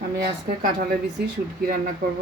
আমি আজকে কাঁঠালের বিচি শুটকি রান্না করব।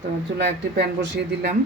তো চুলায় একটি প্যান বসিয়ে দিলাম,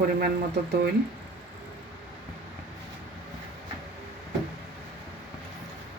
পরিমাণ মতো তৈল,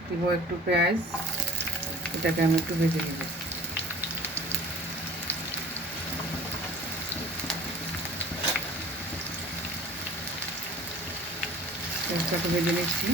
দিব একটু পেঁয়াজ, এটাকে আমি একটু ভেজে নিব। পেঁয়াজটাকে ভেজে নিচ্ছি।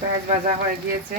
পেঁয়াজ ভাজা হয়ে গিয়েছে।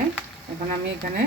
এখন আমি এখানে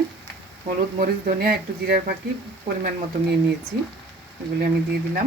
হলুদ, মরিচ, ধনিয়া, একটু জিরার ফাঁকি পরিমাণ মতো নিয়ে নিয়েছি, এগুলি আমি দিয়ে দিলাম।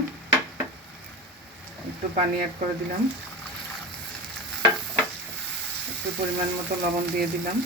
একটু পানি অ্যাড করে দিলাম, একটু পরিমাণ মতো লবণ দিয়ে দিলাম।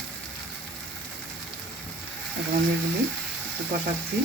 এখন আমি এগুলি একটু কষাচ্ছি।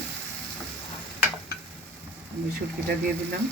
আমি শুটকিটা দিয়ে দিলাম,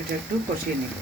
এটা একটু কষিয়ে নেব।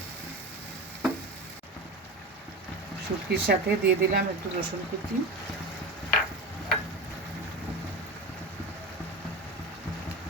শুটকির সাথে দিয়ে দিলাম একটু রসুন কুচি,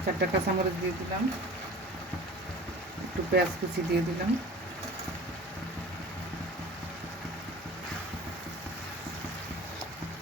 4টা কাঁচামরিচ দিয়ে দিলাম, একটু পেঁয়াজ কুচি দিয়ে দিলাম,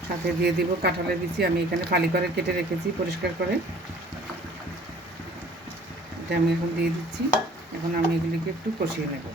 সাথে দিয়ে দিব কাঁঠালের বিচি। আমি এখানে ফালি করে কেটে রেখেছি পরিষ্কার করে, এটা আমি এখন দিয়ে দিচ্ছি। এখন আমি এগুলিকে একটু কষিয়ে নেব।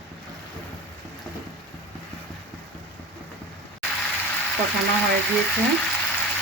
কষানো হয়ে গিয়েছে,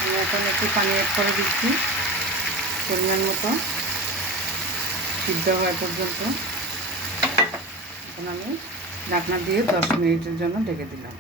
আমি এখন একটু পানি অ্যাড করে দিচ্ছি পরিমাণ মতো, সিদ্ধ হওয়া পর্যন্ত। এখন আমি ঢাকনা দিয়ে 10 মিনিটের জন্য ঢেকে দিলাম।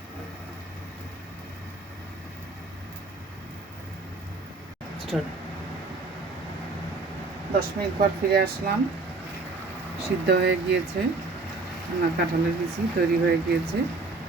10 মিনিট পর ফিরে আসলাম। সিদ্ধ হয়ে গিয়েছে আমার কাঁঠালের বিচি, তৈরি হয়ে গিয়েছে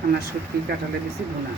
আমার শুটকি কাঁঠালের বিচি ভুনা।